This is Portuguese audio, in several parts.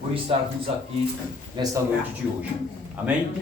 por estarmos aqui nesta noite de hoje. Amém?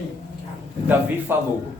Davi falou,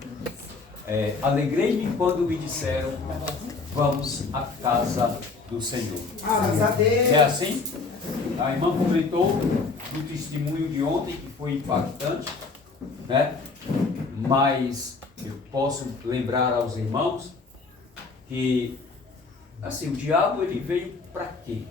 alegrei-me quando me disseram, vamos à casa do Senhor. É assim? A irmã comentou no testemunho de ontem, que foi impactante, né? Mas eu posso lembrar aos irmãos que, assim, o diabo ele veio para quê?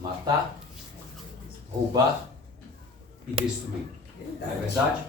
Matar, roubar e destruir. Não é verdade?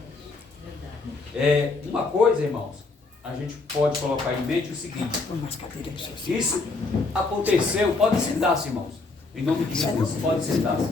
Uma coisa, irmãos, a gente pode colocar em mente o seguinte: isso aconteceu, pode sentar-se, irmãos, em nome de Jesus, pode sentar-se.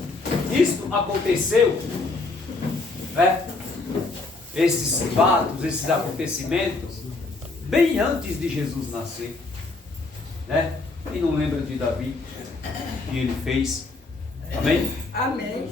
Isso aconteceu, né? Esses fatos, esses acontecimentos, bem antes de Jesus nascer, né? Quem não lembra de Davi, que ele fez? Amém? Amém.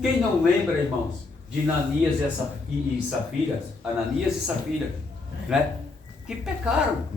Quem não lembra, irmãos, de Ananias e Safira, Ananias e Safira, né? Que pecaram,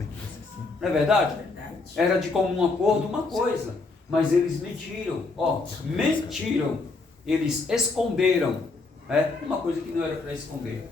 não é verdade? Era de comum acordo uma coisa, mas eles mentiram, mentiram, eles esconderam, né? Uma coisa que não era para esconder.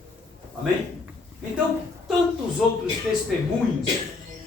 Amém? Então, tantos outros testemunhos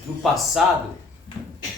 do passado,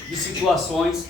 de situações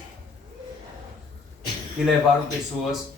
que levaram pessoas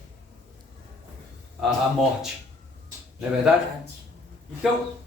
à morte. Não é verdade? Então,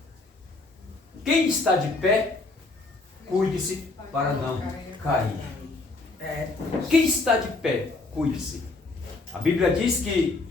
quem está de pé, cuide-se para não cair. Quem está de pé, cuide-se. A Bíblia diz que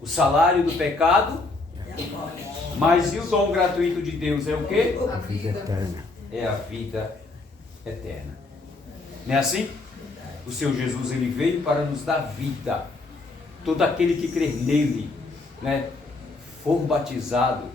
o salário do pecado, mas e o dom gratuito de Deus é o quê? A vida eterna. É a vida eterna. Não é assim? O Senhor Jesus, ele veio para nos dar vida. Todo aquele que crer nele, né, for batizado,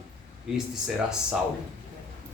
este será salvo.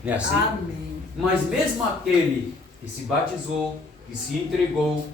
Não é assim? Amém. Mas mesmo aquele que se batizou, que se entregou,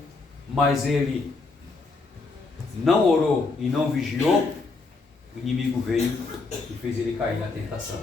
mas ele não orou e não vigiou, o inimigo veio e fez ele cair na tentação.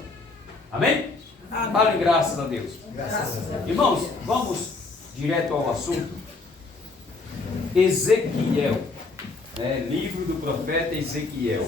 Amém? Amém. Falem graças a Deus. Graças a Deus. Irmãos, vamos direto ao assunto. Ezequiel, livro do profeta Ezequiel.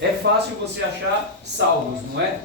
É fácil você achar salmos, não é?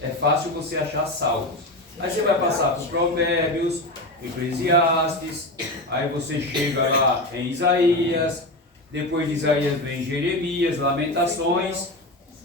É fácil você achar salmos. Aí você vai passar por Provérbios, Eclesiastes, aí você chega lá em Isaías, depois de Isaías vem Jeremias, Lamentações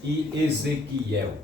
e Ezequiel.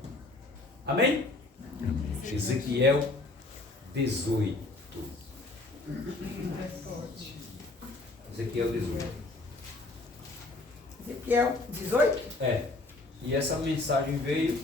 Amém? Ezequiel 18. Ezequiel 18. Ezequiel 18? E essa mensagem veio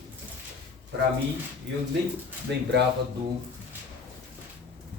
para mim e eu nem lembrava do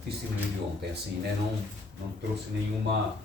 testemunho de ontem, assim, né? Não trouxe nenhuma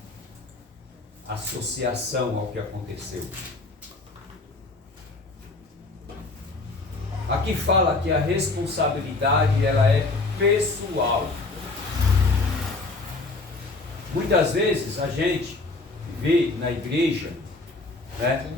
associação ao que aconteceu. Aqui fala que a responsabilidade ela é pessoal. Muitas vezes a gente vê na igreja, né,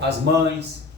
as mães,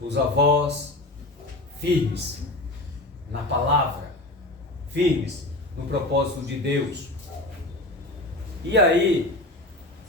os avós, firmes na palavra, firmes no propósito de Deus. E aí,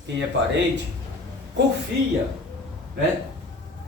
quem é parente, confia, né,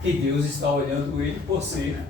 que Deus está olhando ele por ser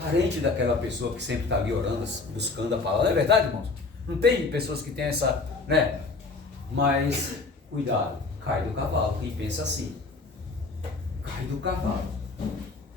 parente daquela pessoa que sempre está ali orando, buscando a palavra. É verdade, irmãos? Não tem pessoas que têm essa, né? Mas, cuidado, cai do cavalo. Quem pensa assim, cai do cavalo.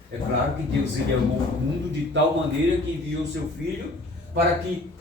É claro que Deus ele amou o mundo de tal maneira que enviou o seu Filho para que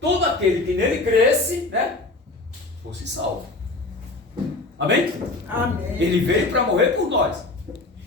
todo aquele que nele cresce, né, fosse salvo. Amém? Amém. Ele veio para morrer por nós.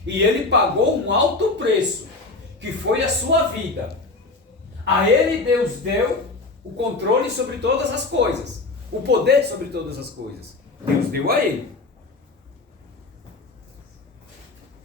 E ele pagou um alto preço, que foi a sua vida. A ele Deus deu o controle sobre todas as coisas, o poder sobre todas as coisas. Deus deu a ele.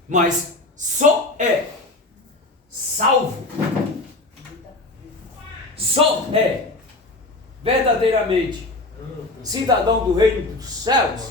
Mas só é salvo, só é verdadeiramente cidadão do reino dos céus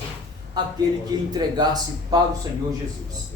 aquele que entregasse para o Senhor Jesus.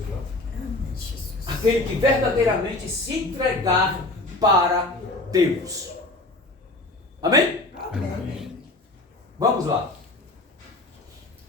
Aquele que verdadeiramente se entregar para Deus. Amém? Amém. Vamos lá.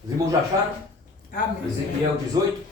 Os irmãos já acharam? Amém. Ezequiel 18.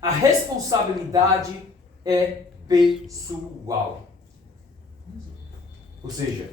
A responsabilidade é pessoal. Ou seja,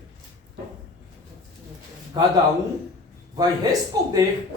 cada um vai responder,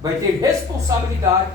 vai ter responsabilidade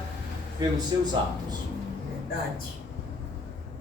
pelos seus atos. Verdade.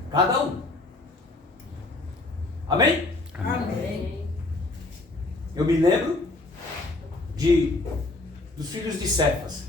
Cada um. Amém? Amém. Eu me lembro dos filhos de Cefas.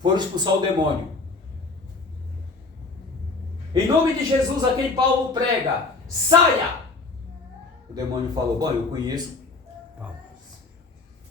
Foram expulsar o demônio. Em nome de Jesus, a quem Paulo prega, saia! O demônio falou: bom, eu conheço Paulo.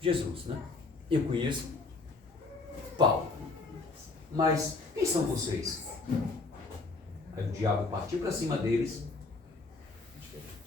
Jesus, né? Eu conheço Paulo. Mas quem são vocês? Aí o diabo partiu para cima deles,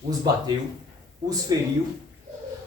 os bateu, os feriu,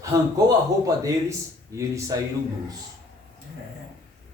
arrancou a roupa deles e eles saíram nus.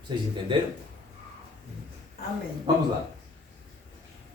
Vocês entenderam? Amém. Vamos lá.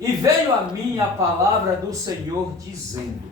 E veio a mim a palavra do Senhor dizendo: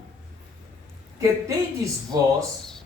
que tendes vós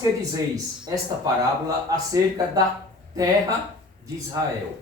que dizeis esta parábola acerca da terra de Israel,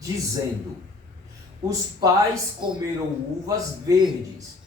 dizendo: os pais comeram uvas verdes,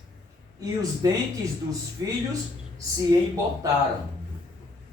e os dentes dos filhos se embotaram,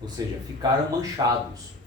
ou seja, ficaram manchados.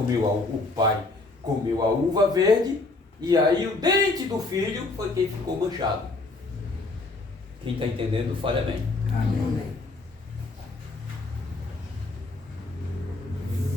O pai comeu a uva verde, e aí o dente do filho foi quem ficou manchado. Quem está entendendo, fale amém. Amém.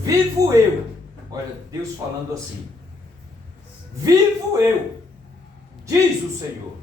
Vivo eu, olha Deus falando assim: vivo eu, diz o Senhor,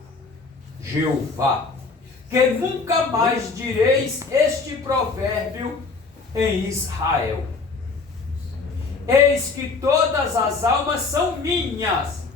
Jeová, que nunca mais direis este provérbio em Israel. Eis que todas as almas são minhas,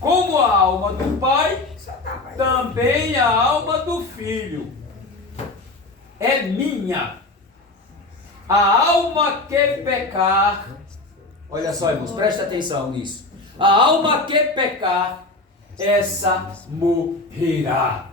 como a alma do pai, também a alma do filho é minha. A alma que pecar, olha só, irmãos, presta atenção nisso. A alma que pecar, essa morrerá.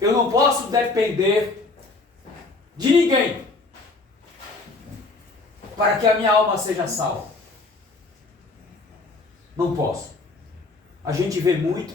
Eu não posso depender de ninguém para que a minha alma seja salva. Não posso. A gente vê muito,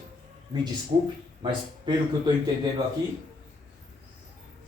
me desculpe, mas pelo que eu estou entendendo aqui,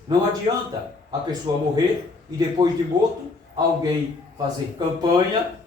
não adianta a pessoa morrer e depois de morto, alguém fazer campanha,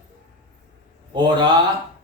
orar,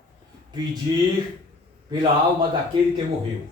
pedir pela alma daquele que morreu,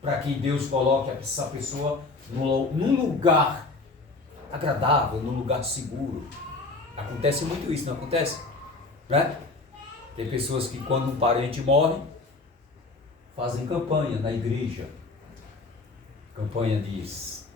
para que Deus coloque essa pessoa num lugar agradável, num lugar seguro. Acontece muito isso, não acontece? Né? Tem pessoas que quando um parente morre, fazem campanha na igreja. Campanha diz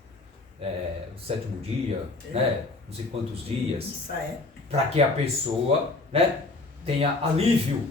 o 7º dia, né? Não sei quantos dias. Isso é. Para que a pessoa, né, tenha alívio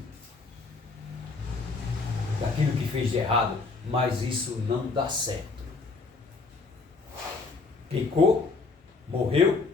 daquilo que fez de errado. Mas isso não dá certo. Pecou, morreu,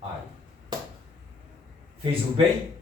ai. Fez o bem,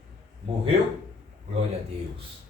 morreu, glória a Deus.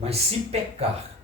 Mas se pecar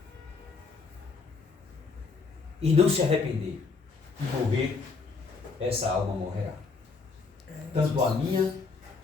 e não se arrepender e morrer, essa alma morrerá. Tanto a minha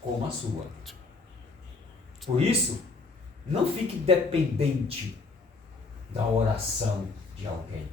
como a sua. Por isso, não fique dependente da oração de alguém.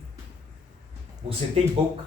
Você tem boca.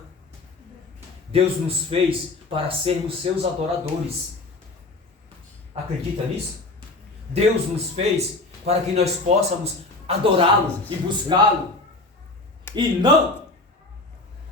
Deus nos fez para sermos seus adoradores. Acredita nisso? Deus nos fez para que nós possamos adorá-lo e buscá-lo e não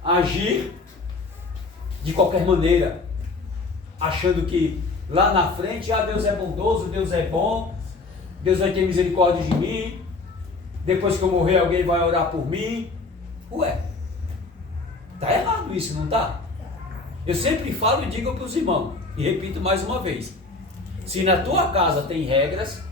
agir de qualquer maneira, achando que lá na frente, Deus é bondoso, Deus é bom, Deus vai ter misericórdia de mim, depois que eu morrer alguém vai orar por mim. Ué, está errado isso, não está? Eu sempre falo e digo para os irmãos, e repito mais uma vez: se na tua casa tem regras,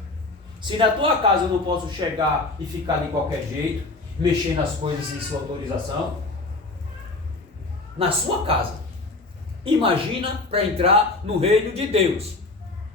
se na tua casa eu não posso chegar e ficar de qualquer jeito, mexer nas coisas sem sua autorização, na sua casa, imagina para entrar no reino de Deus.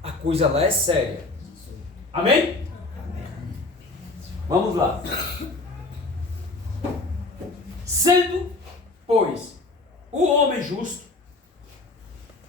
A coisa lá é séria. Amém? Vamos lá. Sendo, pois, o homem justo,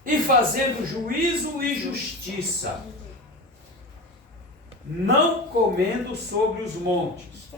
e fazendo juízo e justiça, não comendo sobre os montes,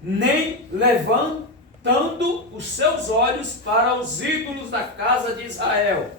nem levantando os seus olhos para os ídolos da casa de Israel,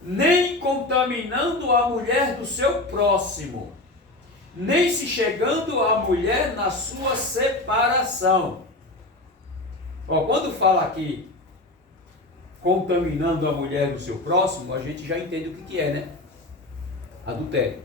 nem contaminando a mulher do seu próximo, nem se chegando à mulher na sua separação. Quando fala aqui contaminando a mulher do seu próximo, a gente já entende o que é, né? Adultério.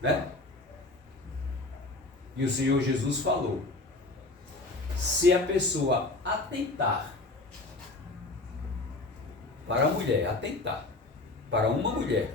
Né? E o Senhor Jesus falou: se a pessoa atentar para a mulher, atentar para uma mulher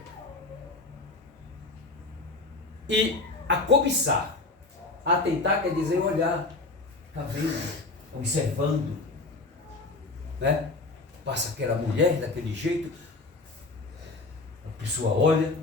e a cobiçar, atentar quer dizer olhar, está vendo, observando, né? Passa aquela mulher daquele jeito, a pessoa olha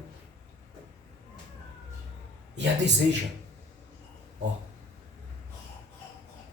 e a deseja.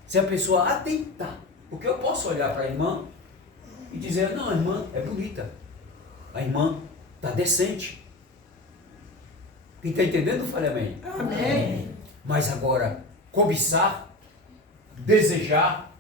Se a pessoa atentar, porque eu posso olhar para a irmã e dizer: não, a irmã é bonita, a irmã está decente. Quem está entendendo, fale amém. Amém. Mas agora, cobiçar, desejar,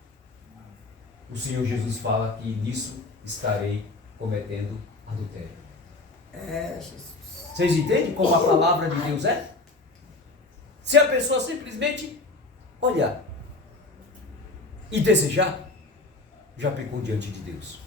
o Senhor Jesus fala que nisso estarei cometendo adultério. Jesus. Vocês entendem como a palavra de Deus é? Se a pessoa simplesmente olhar e desejar, já pecou diante de Deus.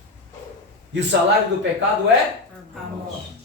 E o salário do pecado é A morte.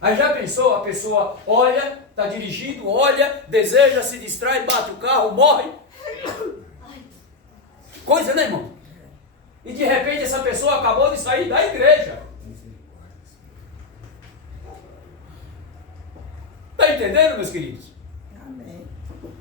Aí já pensou, a pessoa olha, está dirigindo, olha, deseja, se distrai, bate o carro, morre. Coisa, né, irmão? E de repente essa pessoa acabou de sair da igreja. Está entendendo, meus queridos? Amém.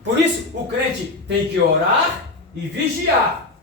Por isso, o crente tem que orar e vigiar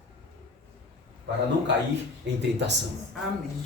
para não cair em tentação. Amém.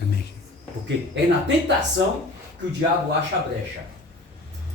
Amém. Porque é na tentação que o diabo acha a brecha.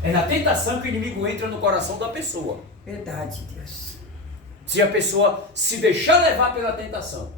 É na tentação que o inimigo entra no coração da pessoa. Verdade, Deus. Se a pessoa se deixar levar pela tentação,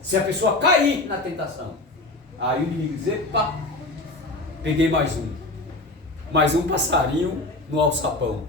se a pessoa cair na tentação, aí o inimigo diz: pá, peguei mais um passarinho no alçapão.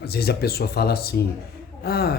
Às vezes a pessoa fala assim: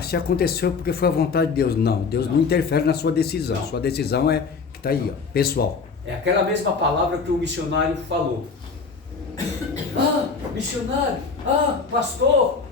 se aconteceu porque foi a vontade de Deus. Não, Deus não interfere na sua decisão. Sua decisão é que está aí, ó, pessoal. É aquela mesma palavra que o missionário falou. Missionário, pastor,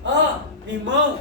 irmão,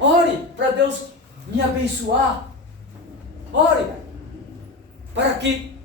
ore para Deus me abençoar. Ore para que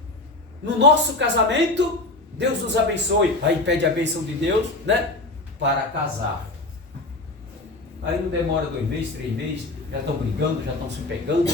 no nosso casamento Deus nos abençoe. Aí pede a bênção de Deus, né? Para casar. Aí não demora 2 meses, 3 meses, já estão brigando, já estão se pegando.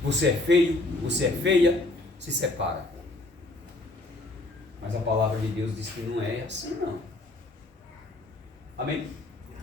Você é feio, você é feia, se separa. Mas a palavra de Deus diz que não é assim, não. Amém?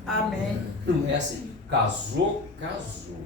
Amém. Não é assim. Casou, casou.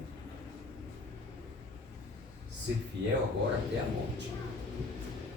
Ser fiel agora até a morte.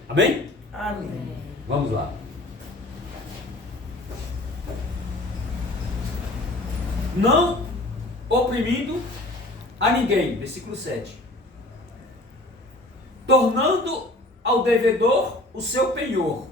Amém? Amém. Vamos lá. Não oprimindo a ninguém. Versículo 7. Tornando ao devedor o seu penhor.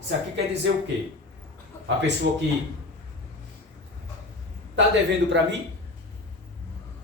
Isso aqui quer dizer o quê? A pessoa que está devendo para mim,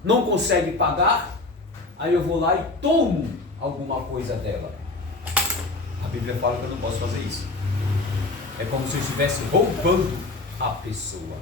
não consegue pagar, aí eu vou lá e tomo alguma coisa dela. A Bíblia fala que eu não posso fazer isso. É como se eu estivesse roubando a pessoa.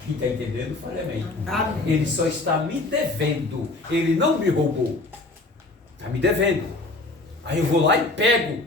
Quem está entendendo, fale amém. Amém. Ele só está me devendo. Ele não me roubou. Está me devendo. Aí eu vou lá e pego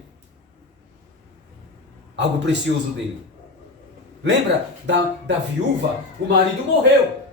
algo precioso dele. Lembra da viúva? O marido morreu.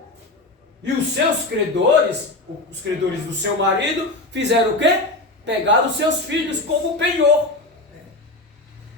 E os seus credores, os credores do seu marido, fizeram o quê? Pegaram os seus filhos como penhor.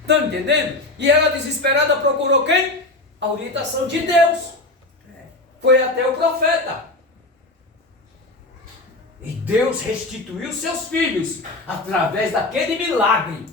Estão entendendo? E ela desesperada procurou quem? A orientação de Deus. Foi até o profeta. E Deus restituiu seus filhos através daquele milagre.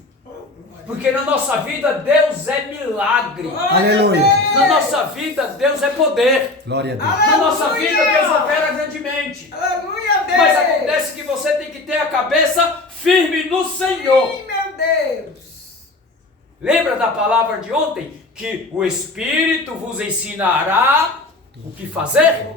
Porque na nossa vida Deus é milagre. Aleluia. Na nossa vida Deus é poder. Glória a Deus. Na nossa Aleluia. vida Deus opera grandemente. Aleluia, Deus. Mas acontece que você tem que ter a cabeça firme no Senhor. Sim, meu Deus. Lembra da palavra de ontem? Que o Espírito vos ensinará o que fazer?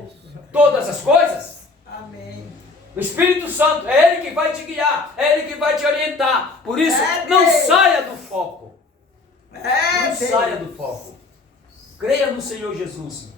Todas as coisas? Amém. O Espírito Santo, é Ele que vai te guiar, é Ele que vai te orientar. Por isso, É não Deus. saia do foco. É Não Deus. saia do foco. Creia no Senhor Jesus.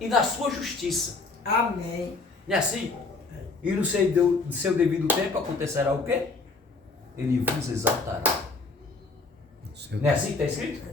E na sua justiça. Amém. Não é assim? E no seu devido tempo acontecerá o quê? Ele vos exaltará. Não é assim que está escrito?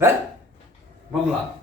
Né? Vamos lá.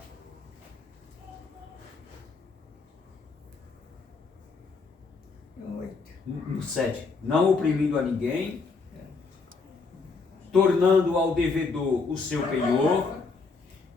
No 7. Não oprimindo a ninguém, tornando ao devedor o seu penhor,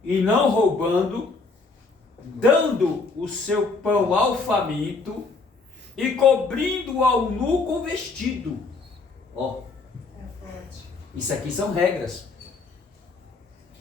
e não roubando, dando o seu pão ao faminto, e cobrindo ao nu com vestido. Ó, isso aqui são regras.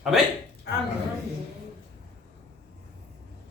Amém? Amém.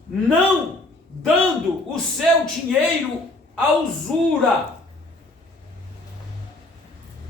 Não dando o seu dinheiro à usura.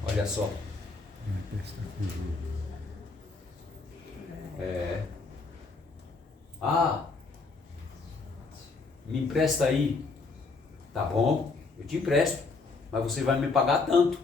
Olha só. Me empresta aí. Tá bom, eu te empresto, mas você vai me pagar tanto.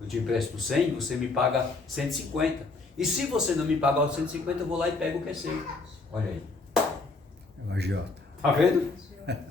Eu te empresto 100, você me paga 150. E se você não me pagar os 150, eu vou lá e pego o que é seu. Olha aí. É o agiota. Tá vendo?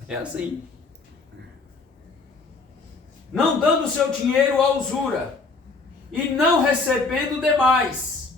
É assim. Não dando seu dinheiro à usura, e não recebendo demais,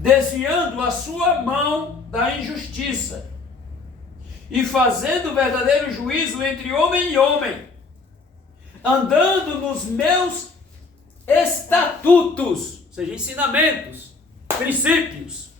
desviando a sua mão da injustiça, e fazendo verdadeiro juízo entre homem e homem, andando nos meus estatutos, ou seja, ensinamentos, princípios.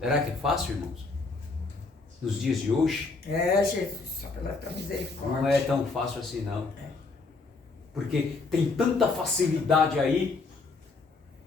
Será que é fácil, irmãos? Nos dias de hoje? É, Jesus, só pela tua misericórdia. Não é tão fácil assim, não. Porque tem tanta facilidade aí,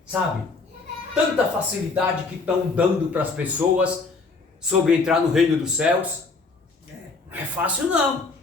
sabe? Tanta facilidade que estão dando para as pessoas sobre entrar no reino dos céus. Não é fácil, não.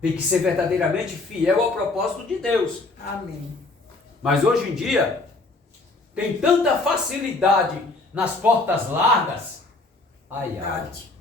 Tem que ser verdadeiramente fiel ao propósito de Deus. Amém. Mas hoje em dia, tem tanta facilidade nas portas largas. Ai, ai. Verdade.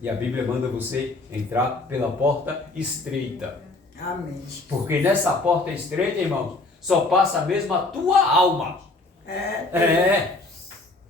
E a Bíblia manda você entrar pela porta estreita. Amém. Jesus. Porque nessa porta estreita, irmãos, só passa mesmo a tua alma. É.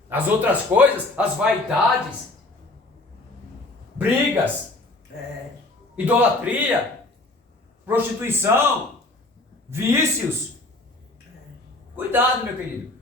As outras coisas, as vaidades, brigas, idolatria, prostituição, vícios. Cuidado, meu querido.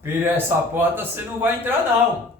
Por essa porta você não vai entrar, não.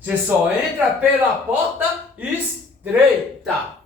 Você só entra pela porta estreita.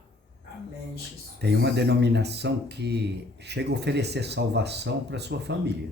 Amém, Jesus. Tem uma denominação que chega a oferecer salvação para sua família.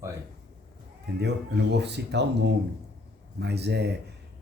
Olha. Entendeu? Eu não vou citar o nome, mas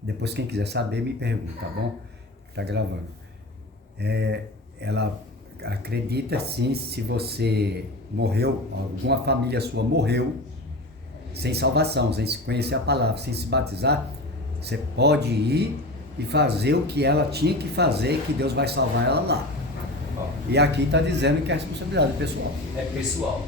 depois quem quiser saber me pergunta, tá bom? Tá gravando. Ela acredita sim, se você morreu, alguma família sua morreu, sem salvação, sem conhecer a palavra, sem se batizar, você pode ir e fazer o que ela tinha que fazer, que Deus vai salvar ela lá. E aqui está dizendo que é responsabilidade pessoal. É pessoal.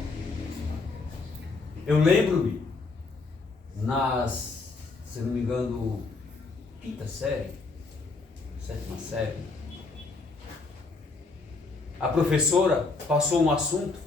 Eu lembro-me, se não me engano, quinta série, sétima série, a professora passou um assunto,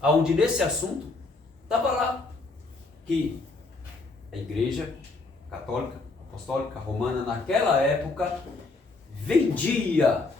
onde nesse assunto estava lá que a igreja católica, apostólica, romana, naquela época, vendia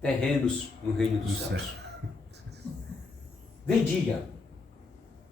terrenos no reino dos céus. Vendia.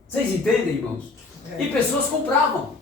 Vocês entendem, irmãos? E pessoas compravam,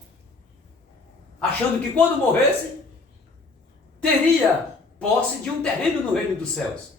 achando que quando morresse, teria posse de um terreno no reino dos céus.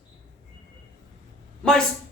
Mas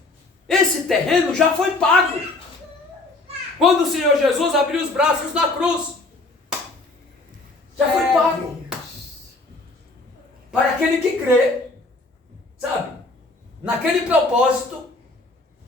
esse terreno já foi pago quando o Senhor Jesus abriu os braços na cruz. Já foi pago. Para aquele que crê. sabe, naquele propósito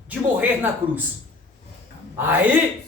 de morrer na cruz. Aí,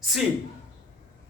sim,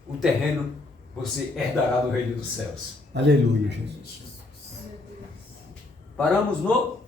o terreno você herdará do reino dos céus. Aleluia, Jesus. Paramos no...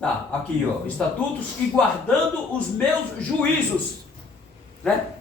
Tá, aqui ó, estatutos e guardando os meus juízos, né?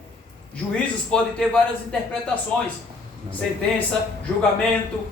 Juízos podem ter várias interpretações. Sentença, julgamento,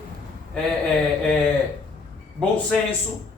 bom senso.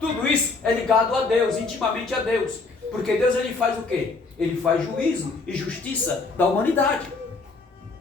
Tudo isso é ligado a Deus, intimamente a Deus. Porque Deus ele faz o quê? Ele faz juízo e justiça da humanidade.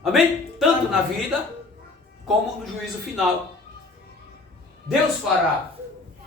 Amém? Tanto na vida como no juízo final. Deus fará.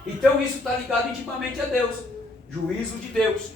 Então isso está ligado intimamente a Deus. Juízo de Deus.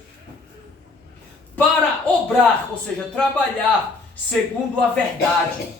Para obrar, ou seja, trabalhar segundo a verdade.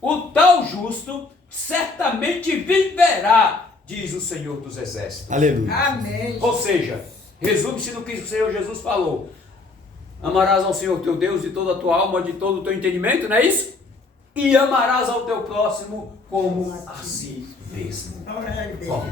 O tal justo certamente viverá, diz o Senhor dos Exércitos. Aleluia. Amém. Ou seja, resume-se no que o Senhor Jesus falou. Amarás ao Senhor teu Deus de toda a tua alma, de todo o teu entendimento, não é isso? E amarás ao teu próximo como a si mesmo. Glória a Deus. Bom,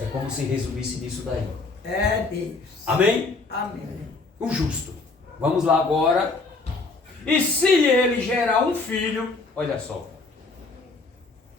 é como se resumisse nisso daí. É Deus. Amém? Amém. O justo. Vamos lá agora. E se ele gerar um filho, olha só.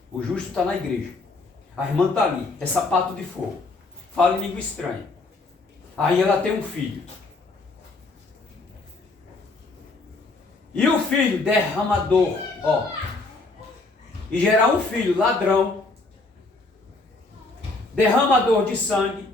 O justo está na igreja. A irmã está ali, é sapato de fogo. Fala em língua estranha. Aí ela tem um filho. E o filho derramador, ó. E gerar um filho ladrão, derramador de sangue,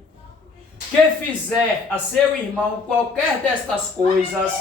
que fizer a seu irmão qualquer destas coisas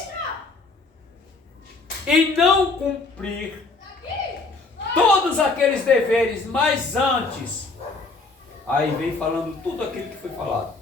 e não cumprir todos aqueles deveres, mas antes, aí vem falando tudo aquilo que foi falado.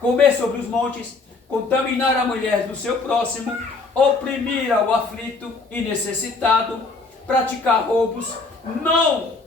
Comer sobre os montes, contaminar a mulher do seu próximo, oprimir ao aflito e necessitado, praticar roubos, não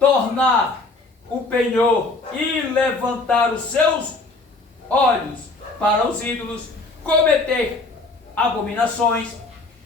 tornar o penhor e levantar os seus olhos para os ídolos, cometer abominações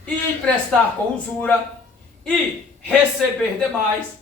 e emprestar com usura e receber demais,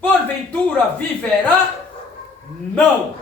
porventura viverá? Não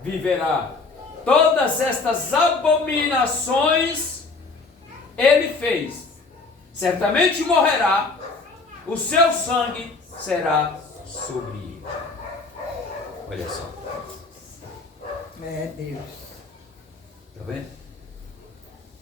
viverá. Todas estas abominações ele fez. Certamente morrerá, o seu sangue será sobre ele. Olha só. É Deus. Está vendo?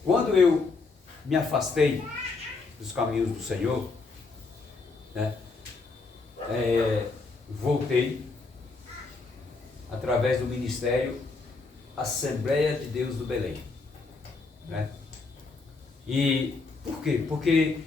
Quando eu me afastei dos caminhos do Senhor, né, voltei através do ministério Assembleia de Deus do Belém, né? E por quê? Porque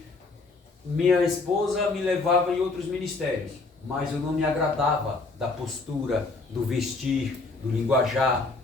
minha esposa me levava em outros ministérios, mas eu não me agradava da postura, do vestir, do linguajar,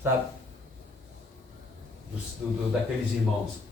sabe? Daqueles irmãos.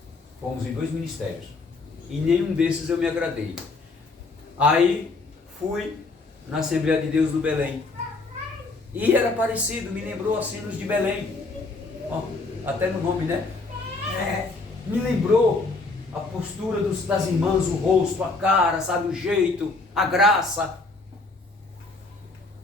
Fomos em 2 ministérios e nenhum desses eu me agradei. Aí fui na Assembleia de Deus do Belém e era parecido, me lembrou a Sinos de Belém. Ó, até no nome, né? Me lembrou a postura das irmãs, o rosto, a cara, sabe, o jeito, a graça.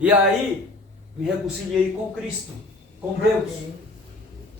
E aí me reconciliei com Cristo, com Deus.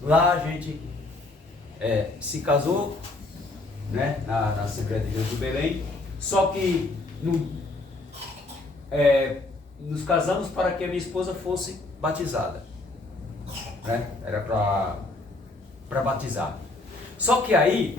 Lá a gente se casou, né, na Assembleia de Deus do Belém, só que nos casamos para que a minha esposa fosse batizada, né? Era para batizar. Só que aí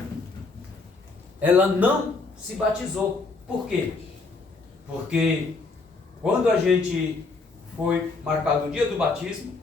ela não se batizou. Por quê? Porque quando a gente foi marcado o dia do batismo,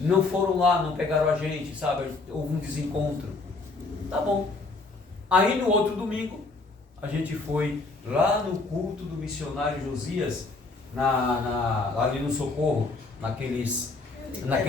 não foram lá, não pegaram a gente, sabe? Houve um desencontro. Tá bom. Aí no outro domingo, a gente foi lá no culto do missionário Josias, ali no Socorro, naquele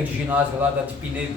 ginásio lá da Tipinedo,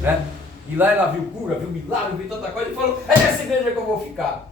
né? E lá ela viu cura, viu milagre, viu tanta coisa, e falou, é nessa igreja que eu vou ficar.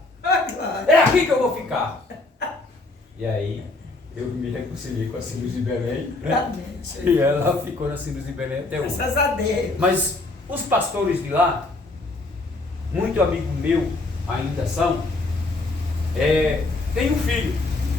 É aqui que eu vou ficar. E aí, eu me reconciliei com a Sinos de Belém, né? E ela ficou na Sinos de Belém até hoje. Graças a Deus. Mas os pastores de lá, muito amigo meu ainda são,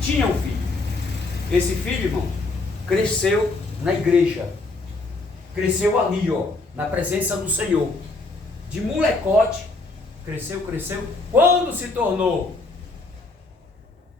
tinha um filho. Esse filho, irmão, cresceu na igreja. Cresceu ali, ó, na presença do Senhor. De molecote, cresceu. Quando se tornou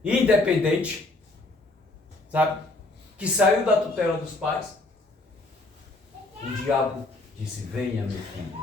independente, sabe? Que saiu da tutela dos pais, o diabo disse: venha, meu filho.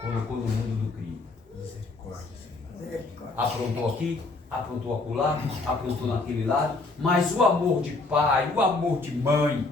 Colocou no mundo do crime. Misericórdia, Senhor. Misericórdia. Aprontou aqui, aprontou acolá, aprontou naquele lado, mas o amor de pai, o amor de mãe,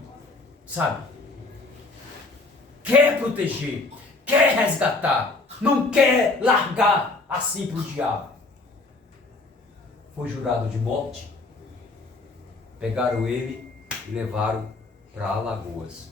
sabe? Quer proteger, quer resgatar, não quer largar assim para o diabo. Foi jurado de morte, pegaram ele e levaram para Alagoas.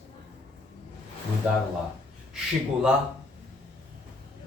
Mandaram lá. Chegou lá,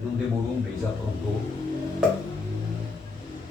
não demorou um mês, aprontou,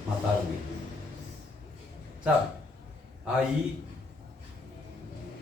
mataram ele. Sabe? Aí,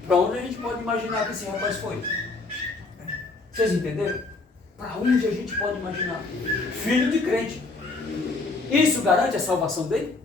para onde a gente pode imaginar que esse rapaz foi? Vocês entenderam? Para onde a gente pode imaginar? Filho de crente. Isso garante a salvação dele?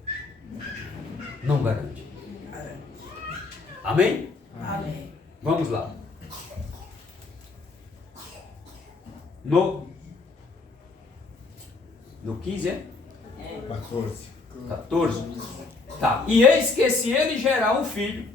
Não garante. Amém? Amém. Vamos lá. No 15, é? 14. 14. Tá. E eis que se ele gerar um filho,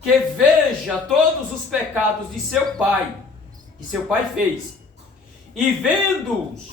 que veja todos os pecados de seu pai, que seu pai fez, e vendo-os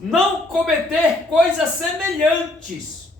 não cometer coisas semelhantes.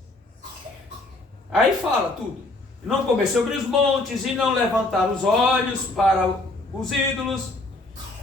Aí fala tudo. Não comer sobre os montes e não levantar os olhos para os ídolos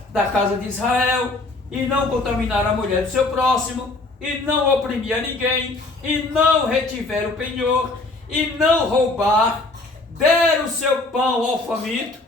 da casa de Israel, e não contaminar a mulher do seu próximo, e não oprimir a ninguém, e não retiver o penhor, e não roubar, der o seu pão ao faminto,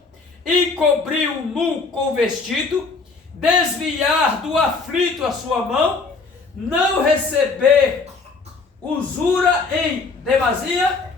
e cobrir o nu com vestido, desviar do aflito a sua mão, não receber usura em demasia,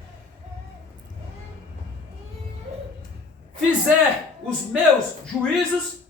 fizer os meus juízos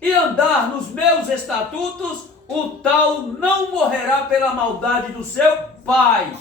e andar nos meus estatutos, o tal não morrerá pela maldade do seu pai,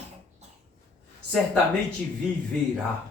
certamente viverá.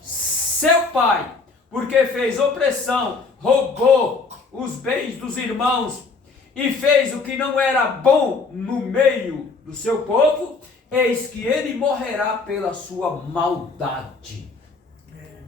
Seu pai, porque fez opressão, roubou os bens dos irmãos e fez o que não era bom no meio do seu povo, eis que ele morrerá pela sua maldade.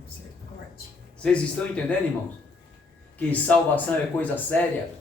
Misericórdia. Vocês estão entendendo, irmãos? Que salvação é coisa séria?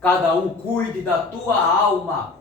Cada um cuide da tua alma.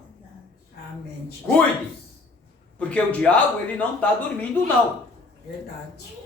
Amém. Jesus. Cuide! Porque o diabo, ele não está dormindo, não. Verdade.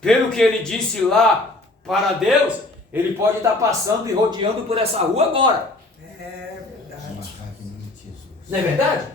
Pelo que ele disse lá para Deus, ele pode estar passando e rodeando por essa rua agora. É verdade. Matar em nome de Jesus. Não é verdade?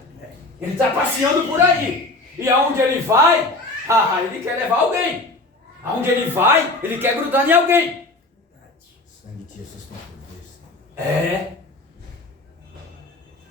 Ele está passeando por aí. E aonde ele vai, ele quer levar alguém. Aonde ele vai, ele quer grudar em alguém. Verdade. O sangue de Jesus tem poder, Senhor. É.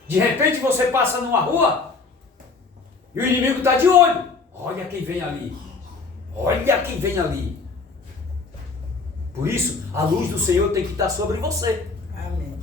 De repente você passa numa rua e o inimigo está de olho. Olha quem vem ali. Olha quem vem ali. Por isso, a luz do Senhor tem que estar sobre você. Amém.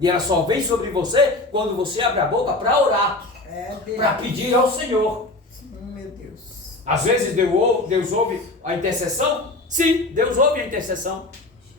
E ela só vem sobre você quando você abre a boca para orar, É Deus. para pedir ao Senhor. Meu Deus. Às vezes Deus ouve a intercessão. Sim, Deus ouve a intercessão.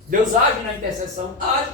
Deus age na intercessão. Age.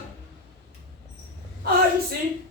Age sim.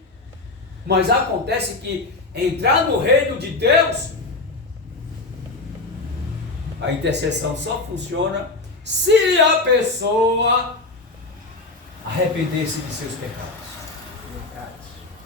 Mas acontece que entrar no reino de Deus, a intercessão só funciona se a pessoa arrepender-se de seus pecados. Verdade.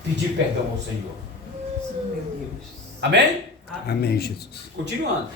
Pedir perdão ao Senhor. Meu Deus. Amém? Amém, Jesus. Continuando.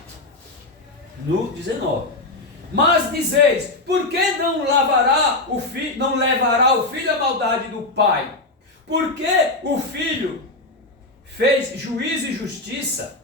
No 19. Mas dizeis, por que não levará o filho à maldade do pai? Porque o filho fez juízo e justiça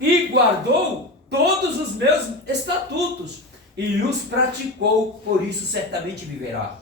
e guardou todos os meus estatutos e os praticou, por isso certamente viverá.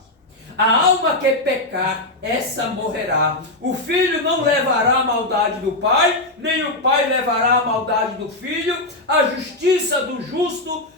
A alma que pecar, essa morrerá. O filho não levará a maldade do pai, nem o pai levará a maldade do filho. A justiça do justo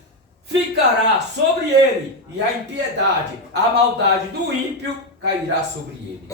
ficará sobre ele, e a impiedade, a maldade do ímpio cairá sobre ele.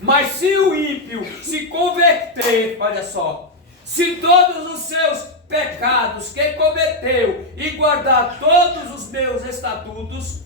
Mas se o ímpio se converter, olha só, se todos os seus pecados que cometeu e guardar todos os meus estatutos,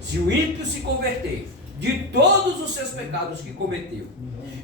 se o ímpio se converter de todos os seus pecados que cometeu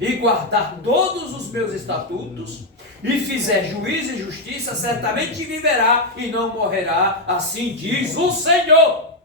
e guardar todos os meus estatutos e fizer juízo e justiça, certamente viverá e não morrerá, assim diz o Senhor.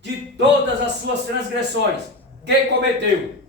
De todas as suas transgressões que cometeu,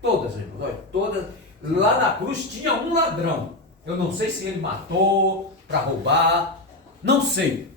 todas, irmãos, olha, todas. Lá na cruz tinha um ladrão. Eu não sei se ele matou para roubar, não sei.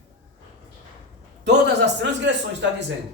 Todas as transgressões, está dizendo.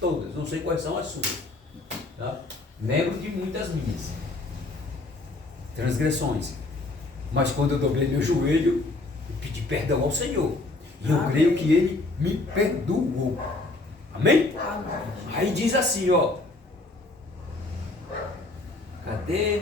Todas, não sei quais são as suas. Tá? Lembro de muitas minhas transgressões. Mas quando eu dobrei meu joelho, eu pedi perdão ao Senhor. E eu creio que Ele me perdoou. Amém? Aí diz assim, ó. Cadê?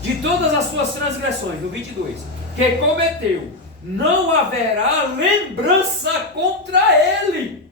De todas as suas transgressões, no 22, que cometeu, não haverá lembrança contra ele.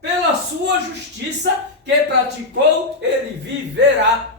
Pela sua justiça que praticou, ele viverá.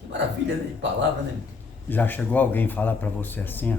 Que maravilha, né, de palavra, né? Já chegou alguém falar para você assim,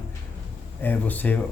ó,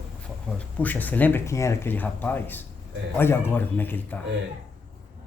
puxa, você lembra quem era aquele rapaz? Olha agora como é que ele está. É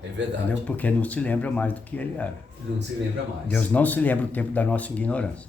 verdade. Entendeu? Porque não se lembra mais do que ele era. Não se lembra mais. Deus não se lembra do tempo da nossa ignorância.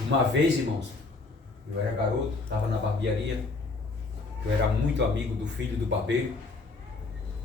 Uma vez, irmãos, eu era garoto, estava na barbearia, eu era muito amigo do filho do barbeiro,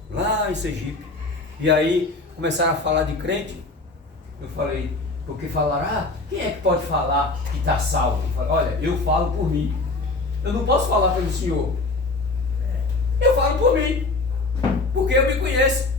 lá em Sergipe. E aí começaram a falar de crente. Eu falei, porque falaram, quem é que pode falar que está salvo? Eu falei, olha, eu falo por mim. Eu não posso falar pelo senhor. Eu falo por mim, porque eu me conheço.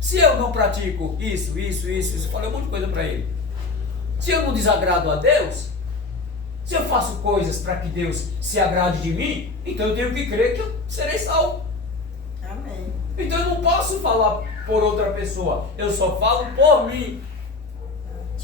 Se eu não pratico isso, falei um monte de coisa para ele. Se eu não desagrado a Deus, se eu faço coisas para que Deus se agrade de mim, então eu tenho que crer que eu serei salvo. Amém. Então eu não posso falar por outra pessoa, eu só falo por mim.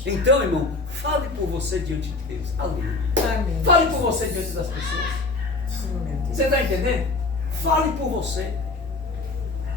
Então, irmão, fale por você diante de Deus. Aleluia. Amém. Fale por você diante das pessoas. Sim, meu Deus. Você está entendendo? Fale por você.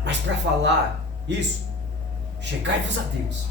Mas para falar isso, chegai-vos a Deus.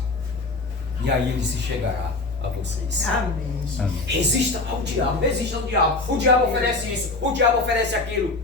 E aí ele se chegará a vocês. Amém. Resistam ao diabo, resistam ao diabo. O diabo oferece isso, o diabo oferece aquilo.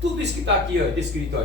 Tudo isso que está aqui, ó, descrito, ó.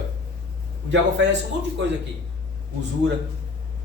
O diabo oferece um monte de coisa aqui. Usura,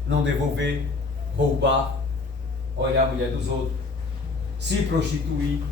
não devolver, roubar, olhar a mulher dos outros, se prostituir,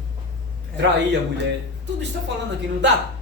trair a mulher. Tudo isso está falando aqui, não dá?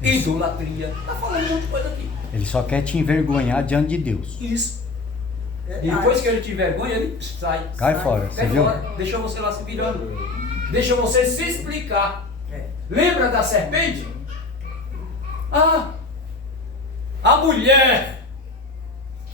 Idolatria, está falando um monte de coisa aqui. Ele só quer te envergonhar diante de Deus. Isso. E depois que ele te envergonha, ele sai. Cai fora, você Cai viu? fora. Deixa você lá se virando. Deixa você se explicar. É. Lembra da serpente? A mulher.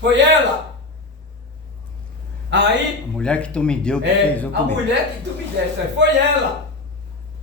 Foi ela. Aí. A mulher que tu me deu que fez eu A comer. mulher que tu me deste, foi ela.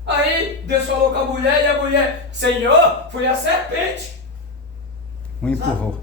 Aí Deus falou com a mulher e a mulher, Senhor, foi a serpente. Um empurrou.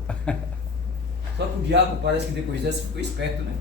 Só que o diabo parece que depois dessa ficou esperto, né?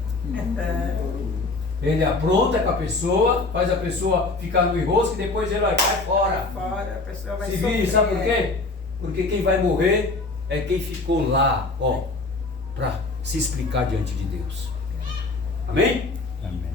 É. Ele apronta com a pessoa, faz a pessoa ficar no enrosco e depois ele vai fora. Fora, a pessoa vai Se vire, sabe por quê? Porque quem vai morrer é quem ficou lá, ó, para se explicar diante de Deus. Amém? Amém.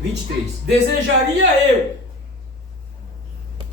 23. Desejaria eu,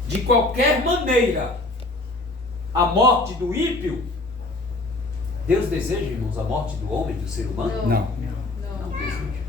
de qualquer maneira, a morte do ímpio? Deus deseja, irmãos, a morte do homem, do ser humano? Não. Não deseja.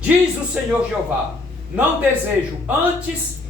Diz o Senhor Jeová: não desejo antes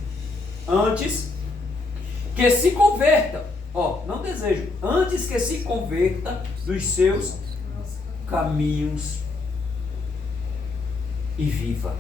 que se converta. Ó, não desejo antes que se converta dos seus caminhos e viva.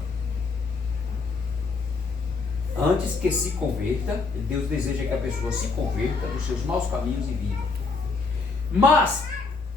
Antes que se converta, Deus deseja que a pessoa se converta dos seus maus caminhos e viva. Mas,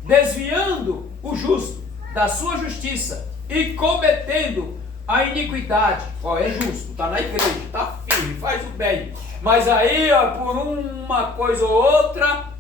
desviando o justo da sua justiça e cometendo a iniquidade, ó, é justo, está na igreja, está firme, faz o bem, mas aí, ó, por uma coisa ou outra,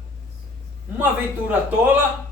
uma aventura tola,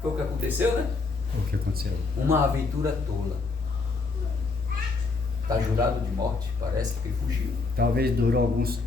foi o que aconteceu, né? O que aconteceu? Uma aventura tola. Está jurado de morte, parece que fugiu. Talvez durou alguns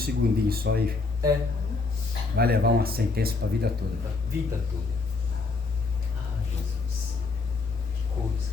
segundinhos só e É, vai levar uma sentença para a vida toda. a vida toda. Ah, Jesus. Que coisa.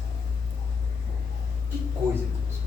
Que coisa, irmãos.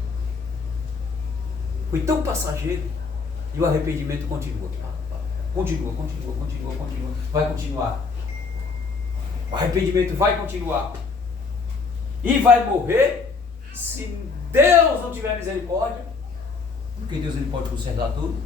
Foi tão passageiro e o arrependimento continua. Continua. Vai continuar. O arrependimento vai continuar. E vai morrer se Deus não tiver misericórdia. Porque Deus ele pode consertar tudo.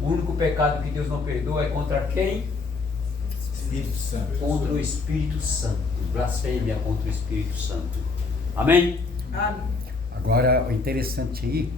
O único pecado que Deus não perdoa é contra quem? Espírito Santo. Contra o Espírito Santo. Blasfêmia contra o Espírito Santo. Amém? Amém. Agora, o interessante aí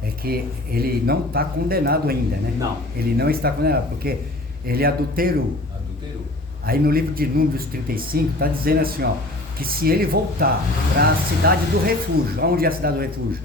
é que ele não está condenado ainda, né? Não. Ele não está condenado, porque ele adulterou. Adulterou. Aí no livro de Números 35 está dizendo assim, ó, que se ele voltar para a cidade do refúgio, onde é a cidade do refúgio?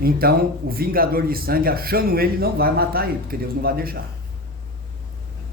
Então o vingador de sangue, achando ele, não vai matar ele, porque Deus não vai deixar.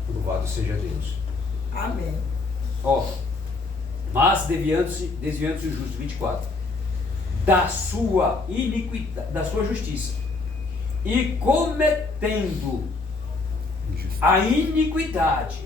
Louvado seja Deus. Amém. Ó, mas desviando-se o justo, 24, da sua iniquidade, da sua justiça, e cometendo a iniquidade,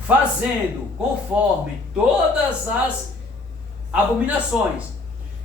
fazendo conforme todas as abominações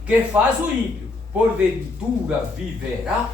que faz o ímpio, porventura viverá?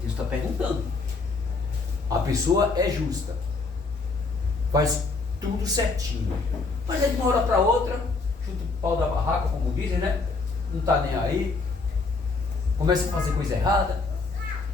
Deus está perguntando. A pessoa é justa, faz tudo certinho, mas é de uma hora para outra, chuta o pau da barraca, como dizem, né? Não está nem aí, começa a fazer coisa errada,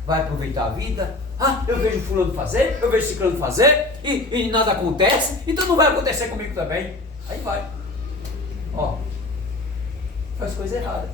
vai aproveitar a vida. Ah, eu vejo fulano fazer, eu vejo ciclano fazer, e nada acontece, então não vai acontecer comigo também. Aí vai. Ó, faz coisa errada.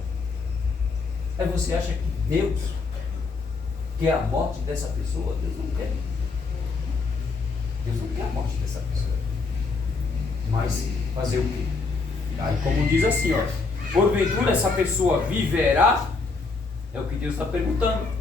Aí você acha que Deus quer a morte dessa pessoa? Deus não quer. Deus não quer a morte dessa pessoa. Mas fazer o quê? Aí como diz assim, ó, porventura essa pessoa viverá? É o que Deus está perguntando.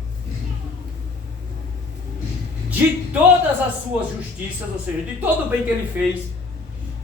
De todas as suas justiças, ou seja, de todo o bem que ele fez,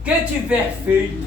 que tiver feito,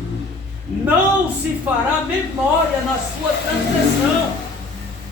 não se fará memória na sua transgressão,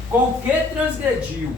com que transgrediu,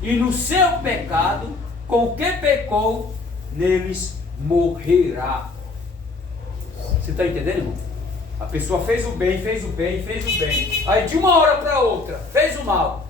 e no seu pecado, com que pecou, neles morrerá. Você está entendendo, irmão? A pessoa fez o bem. Aí de uma hora para outra, fez o mal.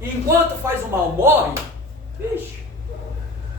E enquanto faz o mal, morre. Vixe,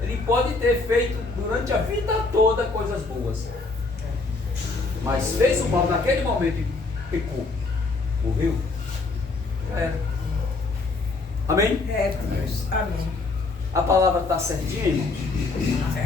ele pode ter feito durante a vida toda coisas boas. Mas fez o mal naquele momento e pecou. Morreu. Já era. Amém? É Deus. Amém. A palavra está certinha, irmãos?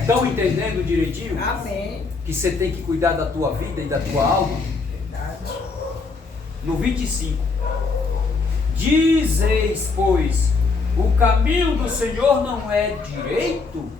Estão entendendo direitinho? Amém. Que você tem que cuidar da tua vida e da tua alma? Verdade. No 25. Dizeis, pois, o caminho do Senhor não é direito?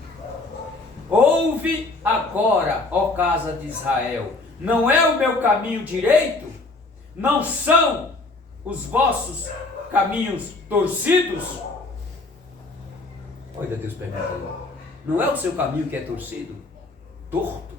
Ouve agora, ó casa de Israel, não é o meu caminho direito? Não são os vossos caminhos torcidos? Olha Deus perguntando. Não é o seu caminho que é torcido? Torto?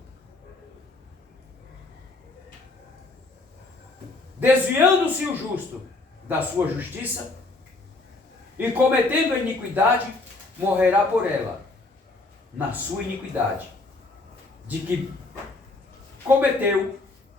Desviando-se o justo da sua justiça e cometendo a iniquidade, morrerá por ela, na sua iniquidade, de que cometeu,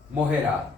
morrerá.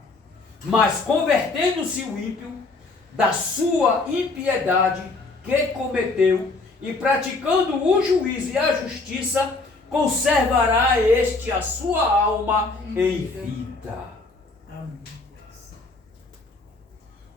Mas convertendo-se o ímpio da sua impiedade que cometeu, e praticando o juízo e a justiça, conservará este a sua alma em vida. Amém.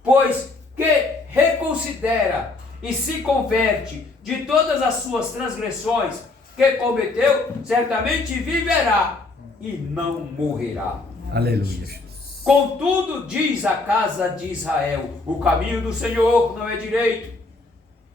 Pois que reconsidera e se converte de todas as suas transgressões que cometeu, certamente viverá e não morrerá. Aleluia. Contudo, diz a casa de Israel, o caminho do Senhor não é direito,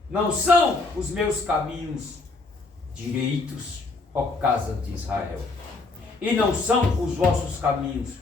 não são os meus caminhos direitos, ó casa de Israel, e não são os vossos caminhos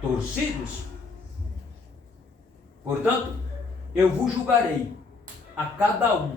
torcidos. Portanto, eu vos julgarei a cada um,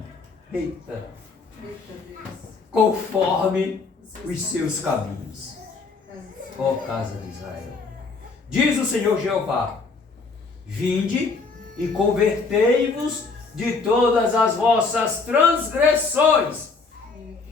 conforme os seus caminhos, ó casa de Israel. Diz o Senhor Jeová: vinde e convertei-vos de todas as vossas transgressões,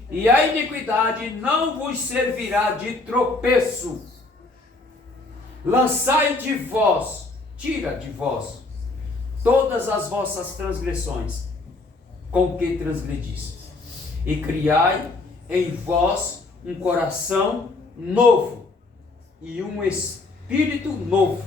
e a iniquidade não vos servirá de tropeço. Lançai de vós, tira de vós, todas as vossas transgressões, com que transgredis, e criai em vós um coração novo, e um espírito novo.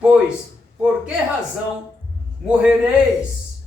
Pois, por que razão morrereis,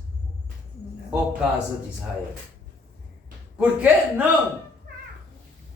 ó casa de Israel? Por que não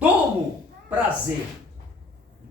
tomo prazer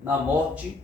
na morte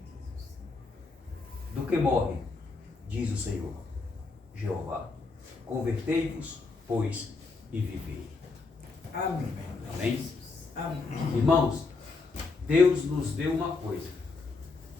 do que morre, diz o Senhor, Jeová. Convertei-vos, pois, e vivei. Amém. Amém? Amém. Irmãos, Deus nos deu uma coisa: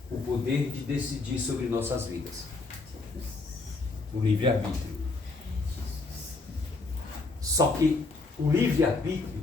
o poder de decidir sobre nossas vidas. O livre-arbítrio. Só que o livre-arbítrio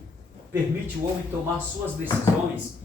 permite o homem tomar suas decisões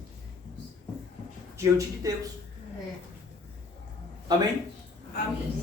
diante de Deus. Amém? Amém.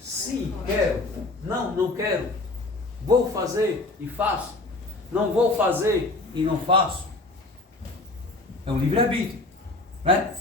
Sim, quero. Não, não quero. Vou fazer e faço. Não vou fazer e não faço. É um livre-arbítrio, né?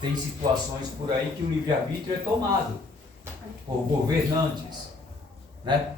Tem situações por aí que o livre-arbítrio é tomado por governantes, né?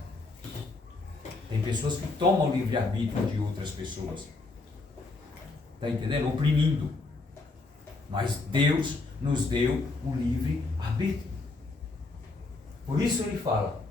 Tem pessoas que tomam o livre-arbítrio de outras pessoas. Está entendendo? Oprimindo. Mas Deus nos deu o livre-arbítrio. Por isso ele fala: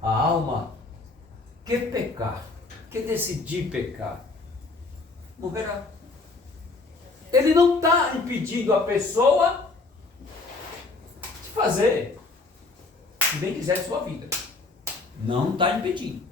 a alma que pecar, que decidir pecar, morrerá. Ele não está impedindo a pessoa de fazer o que bem quiser de sua vida. Não está impedindo.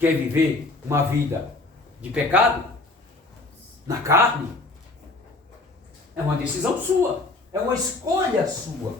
Quer viver uma vida de pecado? Na carne? É uma decisão sua. É uma escolha sua.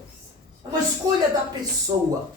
É uma escolha da pessoa.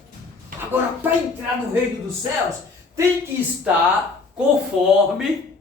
Agora, para entrar no reino dos céus, tem que estar conforme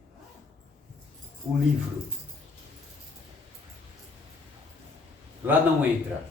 o livro. Lá não entra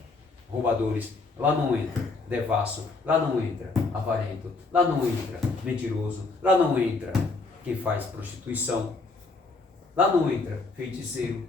roubadores, lá não entra devasso, lá não entra avarento, lá não entra mentiroso, lá não entra quem faz prostituição, lá não entra feiticeiro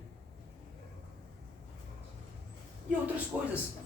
e outras coisas.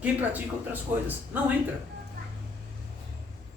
Quem pratica outras coisas não entra.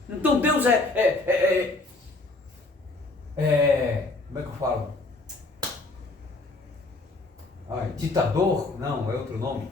Então Deus como é que eu falo? Ditador? Não, é outro nome.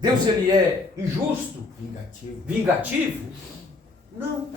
Deus, ele é injusto? Vingativo? Não.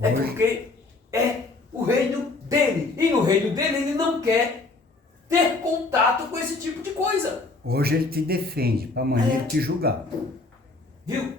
É porque é o reino dele. E no reino dele ele não quer ter contato com esse tipo de coisa. Hoje ele te defende, para amanhã ele te julgar. Viu?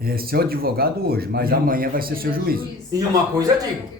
É seu advogado hoje, mas amanhã vai ser seu juiz. E uma coisa eu digo: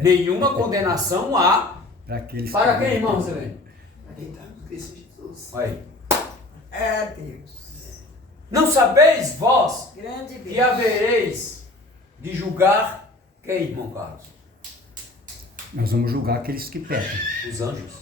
nenhuma condenação há para quem, irmão Zelene? Aí. É Deus. Não sabeis vós Grande Deus. que havereis de julgar quem, irmão Carlos? Nós vamos julgar aqueles que pecam. Os anjos.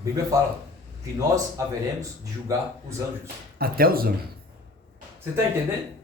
A Bíblia fala que nós haveremos de julgar os anjos. Até os anjos. Você está entendendo?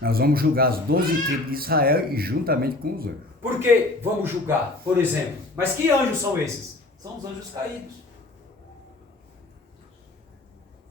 Nós vamos julgar as 12 tribos de Israel e juntamente com os anjos. Por que vamos julgar, por exemplo? Mas que anjos são esses? São os anjos caídos.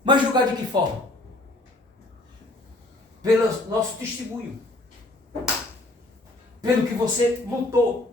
Mas julgar de que forma? Pelo nosso testemunho. Pelo que você lutou.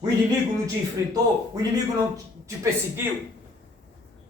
O inimigo não te enfrentou, o inimigo não te perseguiu,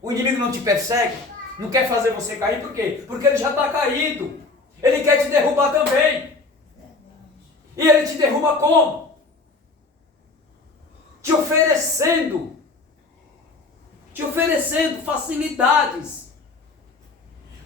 o inimigo não te persegue, não quer fazer você cair, por quê? Porque ele já está caído. Ele quer te derrubar também. E ele te derruba como? Te oferecendo facilidades.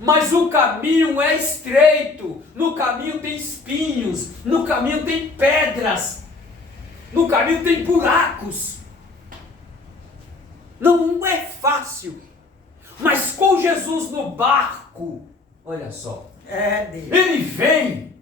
Mas o caminho é estreito, no caminho tem espinhos, no caminho tem pedras, no caminho tem buracos. Não é fácil. Mas com Jesus no barco, olha só, É Deus. ele vem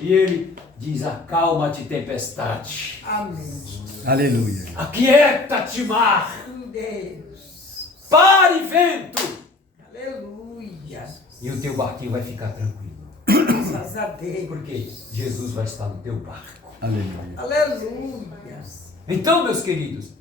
e ele diz: acalma-te, tempestade. Amém. Aleluia. Aquieta-te, mar. Deus. Pare, vento. E o teu barquinho vai ficar tranquilo. Graças a Deus. Porque Jesus vai estar no teu barco. Aleluia. Aleluia. Então, meus queridos,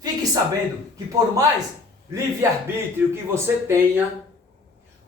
fique sabendo que por mais livre-arbítrio que você tenha,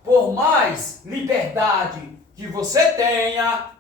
por mais liberdade que você tenha,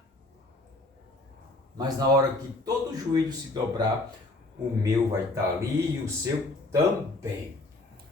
mas na hora que todo joelho se dobrar, o meu vai estar ali e o seu também.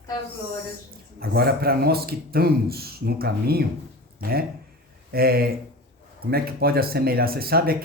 Tá, glória a Jesus. Agora, para nós que estamos no caminho, né? Como é que pode assemelhar? Você sabe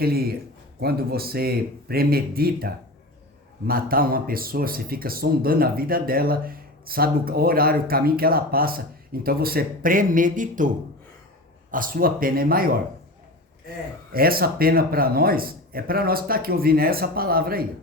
quando você premedita matar uma pessoa, você fica sondando a vida dela, sabe o horário, o caminho que ela passa. Então você premeditou. A sua pena é maior. Essa pena para nós, é para nós que está aqui ouvindo essa palavra aí.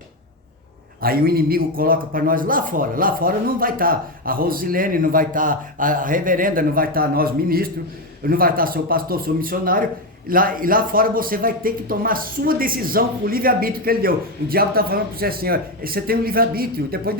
Aí o inimigo coloca para nós lá fora. Lá fora não vai estar a Rosilene, não vai estar a reverenda, não vai estar nós ministros, não vai estar seu pastor, seu missionário. E lá fora você vai ter que tomar a sua decisão com o livre-arbítrio que ele deu. O diabo está falando para você assim, ó, você tem um livre-arbítrio, depois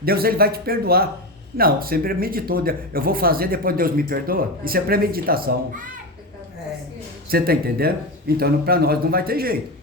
Deus ele vai te perdoar. Não, você premeditou, eu vou fazer, depois Deus me perdoa. Isso é premeditação. Você está entendendo? Então para nós não vai ter jeito.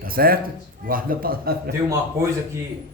Tá certo? Guarda a palavra. Tem uma coisa que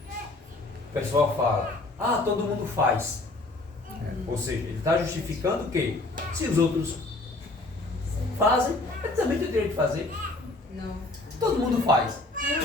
o pessoal fala, todo mundo faz. Ou seja, ele está justificando o quê? Se os outros fazem, eu também tenho direito de fazer. Não. Todo mundo faz.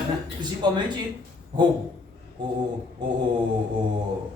Né? Principalmente roubo. Um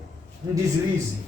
deslize.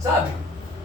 Sabe?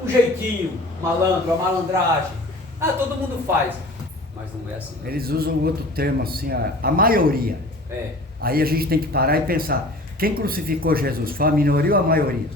Um jeitinho, malandro, a malandragem. Todo mundo faz. Mas não é assim. Eles usam outro termo assim, a maioria. Aí a gente tem que parar e pensar, quem crucificou Jesus? Foi a minoria ou a maioria?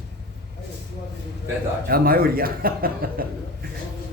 Verdade. É a maioria.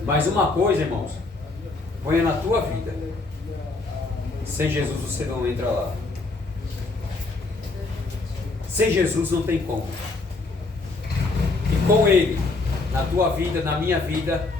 Mas uma coisa, irmãos, ponha na tua vida. Sem Jesus você não entra lá. Sem Jesus não tem como. E com Ele, na tua vida, na minha vida,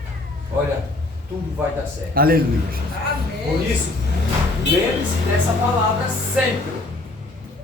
olha, tudo vai dar certo. Aleluia. Amém. Por isso, lembre-se dessa palavra sempre.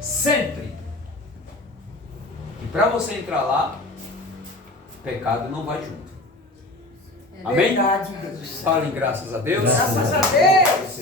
Sempre. E para você entrar lá, pecado não vai junto. Amém? Verdade, Deus. Falem graças a Deus. Graças a Deus.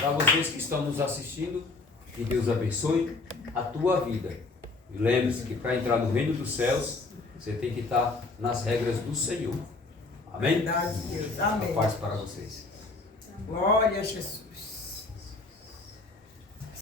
Para vocês que estão nos assistindo, que Deus abençoe a tua vida. E lembre-se que para entrar no reino dos céus, você tem que estar nas regras do Senhor. Amém? Verdade, Deus. A Amém. paz para vocês. Glória a Jesus.